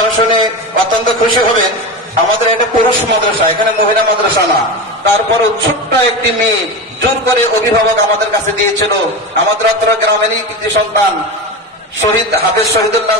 কথা শুনে অত্যন্ত খুশি হবেন। আমাদের এটা পুরুষ মাদ্রাসা, এখানে মহিলা মাদ্রাসা না। তারপরে ছোট্ট একটি মেয়ে জোর করে অভিভাবক আমাদের কাছে দিয়েছিল। আমাদের অত্র গ্রামেরই কৃতি সন্তান শহীদ হাফেজ শহীদুল্লাহ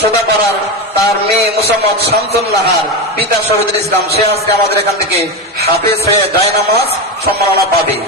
সোদাপাড়ার তার মেয়ে মোসাম্মদ শামসুল্লাহার পিতা শহীদুল ইসলাম, সে আজকে আমাদের এখান থেকে হাফেজ হয়ে জায়নামাজ সম্মাননা পাবে।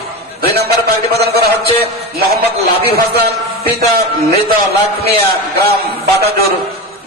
2 নম্বর পাগড়ি প্রদান করা হচ্ছে মোহাম্মদ লাবিব হাসান, পিতা মৃত লাখমিয়া, গ্রাম বাটাজোর,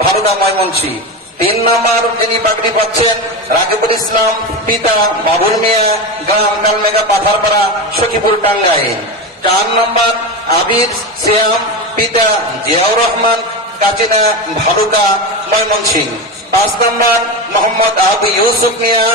ভালুদা, ময়মনসিংহ। 3 নম্বর যিনি পাগড়ি পাচ্ছেন রাকিবুল ইসলাম, পিতা বাবুল মিয়া, গ্রাম কালমেঘা, পাথারপাড়া, সখীপুর, টাঙ্গাইল। 4 নম্বর আবির সিয়াম, পিতা জিয়াউর রহমান, কাচিনা, ভালুকা, ময়মনসিংহ। 5 নম্বর মোহাম্মদ আবু ইউসুফ মিয়া,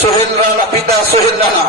সোহেল রানা, পিতা সোহেল রানা,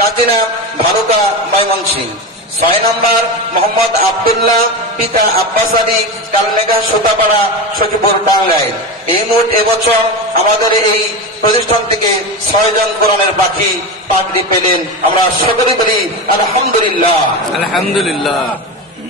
কাচিনা, ভালুকা, ময়মনসিংহ। 6 নম্বর মোহাম্মদ আব্দুল্লাহ, পিতা আব্বাস আলী, কালমেঘা, সুতাপাড়া, সখীপুর, টাঙ্গাইল। এই মোট এবছর আমাদের এই প্রতিষ্ঠান থেকে 6 জন কোরআনের পাখি পাগড়ি পেলেন। আমরা সকলে বলি আলহামদুলিল্লাহ, আলহামদুলিল্লাহ।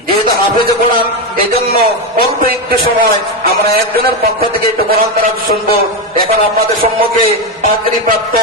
যেহেতু হাফেজে কোরআন, এই জন্য অল্প একটু সময় আমরা একজনের পক্ষ থেকে একটু কোরআন তারা শুনবো। এখন আপনাদের সম্মুখে পাগড়ি প্রাপ্ত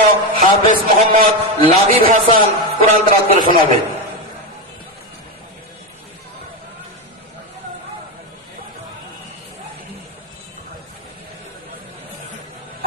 হাফেজ মোহাম্মদ লাবিব হাসান কোরআন তারা করে শোনাবেন।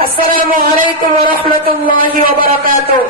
আসসালামু আলাইকুম ওয়া রাহমাতুল্লাহি ওয়া বারাকাতুহু।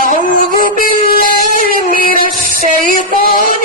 أعوذ بالله من الشيطان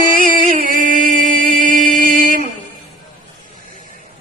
الرجيم.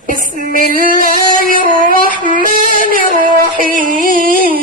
بسم الله الرحمن الرحيم.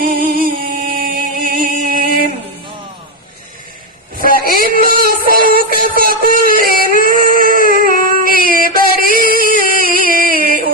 فإن عصوك فقل إني بريء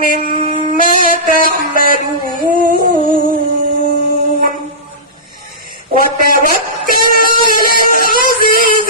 مما تعملون وتوكل على العزيز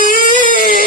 الرحيم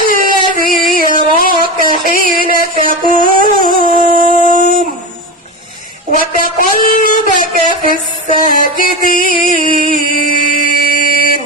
الذي يراك حين تقوم وتقلبك في الساجدين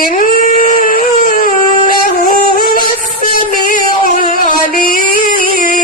إنه هو السميع العليم.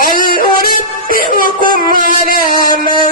هل أنبئكم على من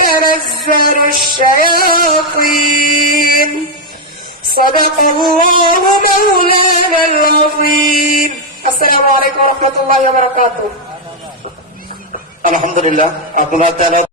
تنزل الشياطين؟ صدق الله مولانا العظيم. السلام عليكم ورحمة الله وبركاته. আলহামদুলিল্লাহ। আপনারা